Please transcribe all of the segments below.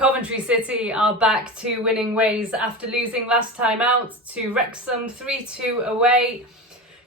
Coventry City are back to winning ways after losing last time out to Wrexham 3-2 away.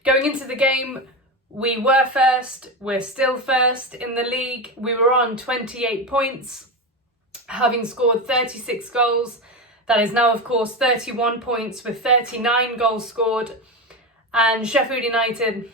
Going into the game, we were first, we're still first in the league. We were on 28 points, having scored 36 goals. That is now, of course, 31 points with 39 goals scored. And Sheffield United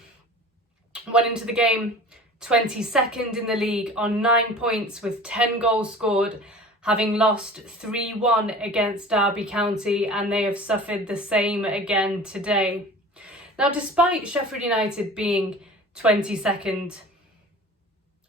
went into the game 22nd in the league on 9 points with 10 goals scored, having lost 3-1 against Derby County, and they have suffered the same again today. Now, despite Sheffield United being 22nd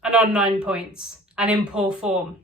and on 9 points and in poor form,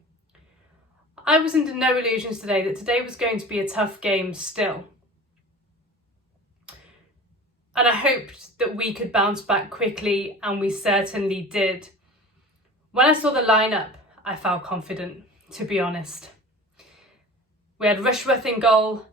I was under no illusions today that today was going to be a tough game still. And I hoped that we could bounce back quickly, and we certainly did. When I saw the lineup, I felt confident, to be honest. We had Rushworth in goal,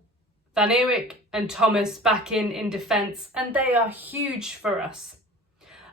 Van Eerik and Thomas back in defence, and they are huge for us.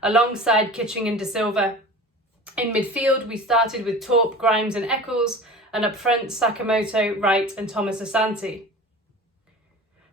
Alongside Kitching and De Silva. In midfield, we started with Torp, Grimes and Eccles, and up front, Sakamoto, Wright and Thomas Asante.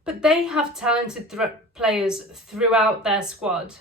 But they have talented players throughout their squad.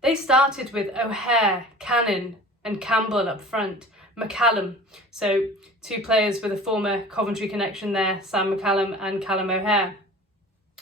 They started with O'Hare, Cannon and Campbell up front, McCallum. So 2 players with a former Coventry connection there, Sam McCallum and Callum O'Hare.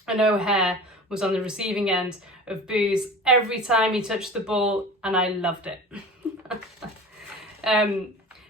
And O'Hare was on the receiving end of boos every time he touched the ball, and I loved it.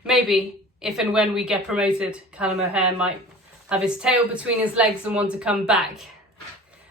Maybe if and when we get promoted, Callum O'Hare might have his tail between his legs and want to come back.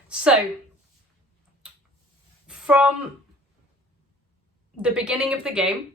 So, from the beginning of the game,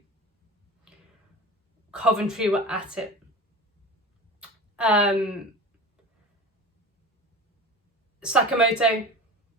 Coventry were at it. Sakamoto,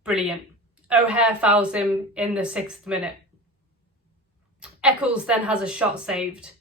brilliant. O'Hare fouls him in the 6th minute. Eccles then has a shot saved,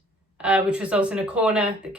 which results in a corner that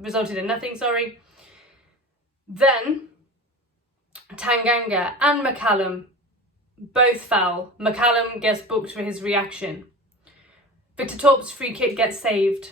resulted in nothing. Then Tanganga and McCallum both foul. McCallum gets booked for his reaction. Victor Torp's free kick gets saved.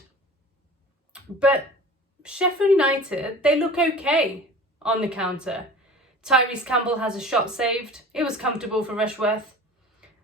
But Sheffield United, they look okay on the counter. Tyrese Campbell has a shot saved. It was comfortable for Rushworth.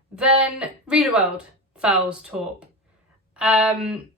Then Riedewald fouls Torp. And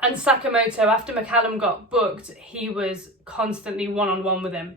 Sakamoto, after McCallum got booked, he was constantly one-on-one with him.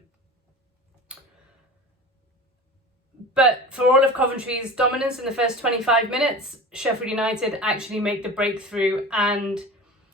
But for all of Coventry's dominance in the first 25 minutes, Sheffield United actually make the breakthrough, and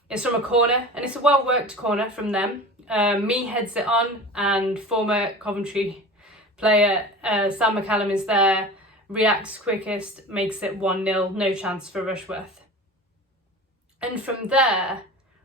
it's from a corner, and it's a well-worked corner from them. Me heads it on, and former Coventry player Sam McCallum is there, reacts quickest, makes it 1-0, no chance for Rushworth. And from there,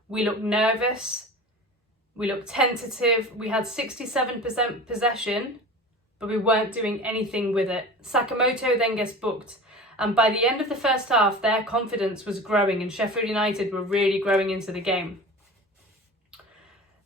we looked nervous, we looked tentative, we had 67% possession, but we weren't doing anything with it. Sakamoto then gets booked, and by the end of the first half, their confidence was growing, and Sheffield United were really growing into the game.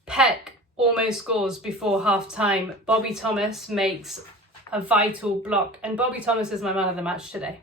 Peck almost scores before half-time. Bobby Thomas makes a vital block, and Bobby Thomas is my man of the match today.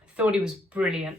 I thought he was brilliant.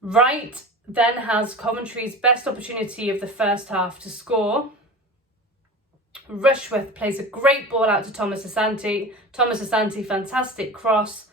Wright then has Coventry's best opportunity of the first half to score. Rushworth plays a great ball out to Thomas Asante. Thomas Asante, fantastic cross.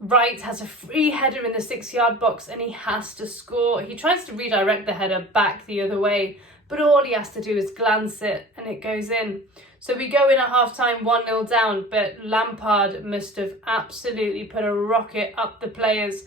Wright has a free header in the 6-yard box, and he has to score. He tries to redirect the header back the other way, but all he has to do is glance it and it goes in. So we go in at half-time 1-0 down, but Lampard must have absolutely put a rocket up the players,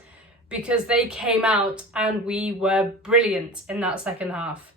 because they came out and we were brilliant in that second half.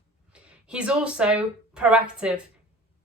He's also proactive.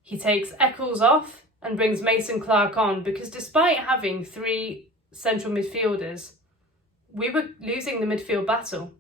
He takes Eccles off and brings Mason Clark on, because despite having 3 central midfielders, we were losing the midfield battle,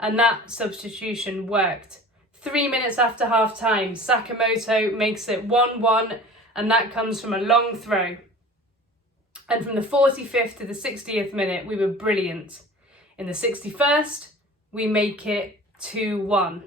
and that substitution worked. 3 minutes after half time, Sakamoto makes it 1-1, and that comes from a long throw. And from the 45th to the 60th minute, we were brilliant. In the 61st, we make it 2-1.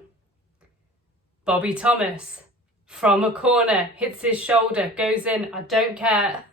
Bobby Thomas, from a corner, hits his shoulder, goes in, I don't care.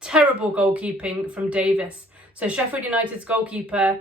Terrible goalkeeping from Davis. So Sheffield United's goalkeeper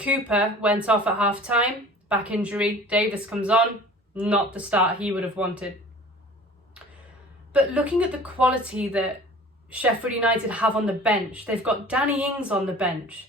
Cooper went off at half time, back injury. Davis comes on, not the start he would have wanted. But looking at the quality that Sheffield United have on the bench, they've got Danny Ings on the bench,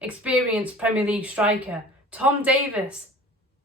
experienced Premier League striker. Tom Davis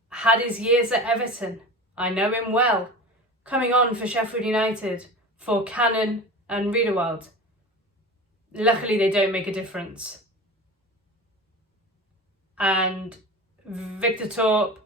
had his years at Everton. I know him well. Coming on for Sheffield United for Cannon and Riedewald. Luckily, they don't make a difference. And Victor Torp,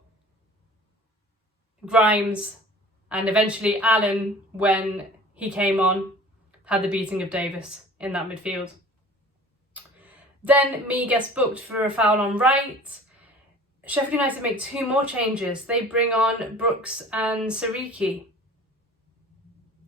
Grimes, and eventually Allen, when he came on, had the beating of Davis in that midfield. Then Mee gets booked for a foul on right. Sheffield United make 2 more changes. They bring on Brooks and Sariki.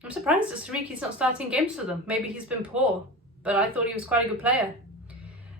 I'm surprised that Sariki's not starting games for them. Maybe he's been poor, but I thought he was quite a good player.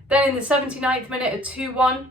Then in the 79th minute at 2-1,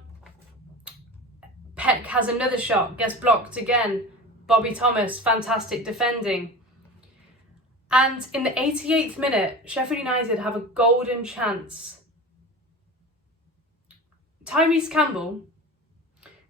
Peck has another shot, gets blocked again. Bobby Thomas, fantastic defending. And in the 88th minute, Sheffield United have a golden chance. Tyrese Campbell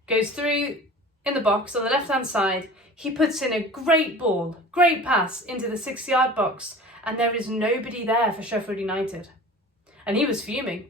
goes through in the box on the left-hand side. He puts in a great ball, great pass into the 6-yard box, and there is nobody there for Sheffield United. And he was fuming.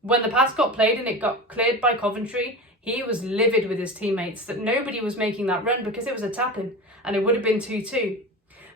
When the pass got played and it got cleared by Coventry, he was livid with his teammates that nobody was making that run because it was a tap-in and it would have been 2-2.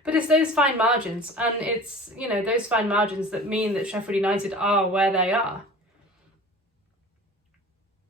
But it's those fine margins, and it's, you know, those fine margins that mean that Sheffield United are where they are.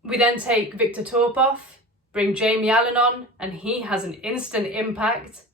We then take Victor Torp off, bring Jamie Allen on, and he has an instant impact.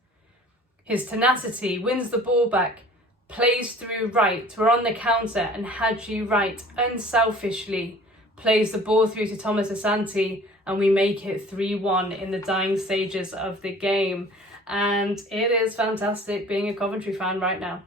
His tenacity, wins the ball back, plays through right, we're on the counter, and Hadji Wright unselfishly plays the ball through to Thomas Asante, and we make it 3-1 in the dying stages of the game. And it is fantastic being a Coventry fan right now.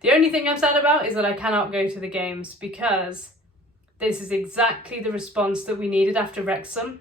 The only thing I'm sad about is that I cannot go to the games, because this is exactly the response that we needed after Wrexham.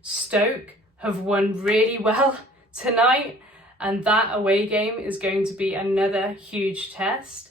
Stoke have won really well tonight, and that away game is going to be another huge test.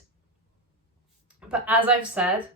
But as I've said,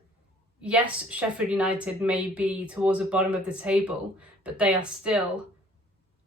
yes, Sheffield United may be towards the bottom of the table, but they are still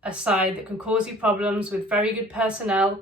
a side that can cause you problems with very good personnel.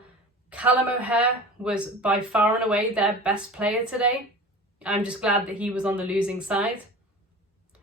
Callum O'Hare was by far and away their best player today. I'm just glad that he was on the losing side.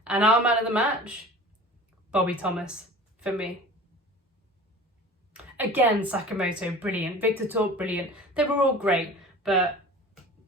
And our man of the match, Bobby Thomas, for me. Again, Sakamoto, brilliant. Victor Torp, brilliant. They were all great, but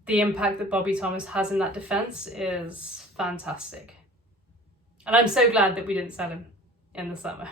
the impact that Bobby Thomas has in that defence is fantastic. And I'm so glad that we didn't sell him in the summer.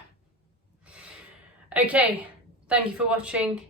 Okay, thank you for watching.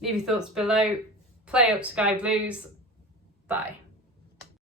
Leave your thoughts below. Play up Sky Blues. Bye.